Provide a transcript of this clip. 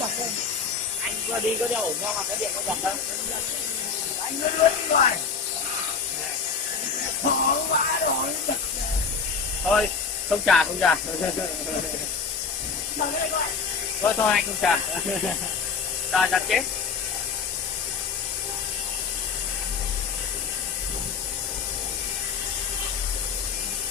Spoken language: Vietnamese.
dọc đây. Anh vừa đi có đeo ổn cho mà cái điện nó dọc đâu. Anh cứ lướt đi ngoài. Khó quá rồi. Thôi, không trả, không trả. Thôi thôi anh không trả. Ta chặt chết.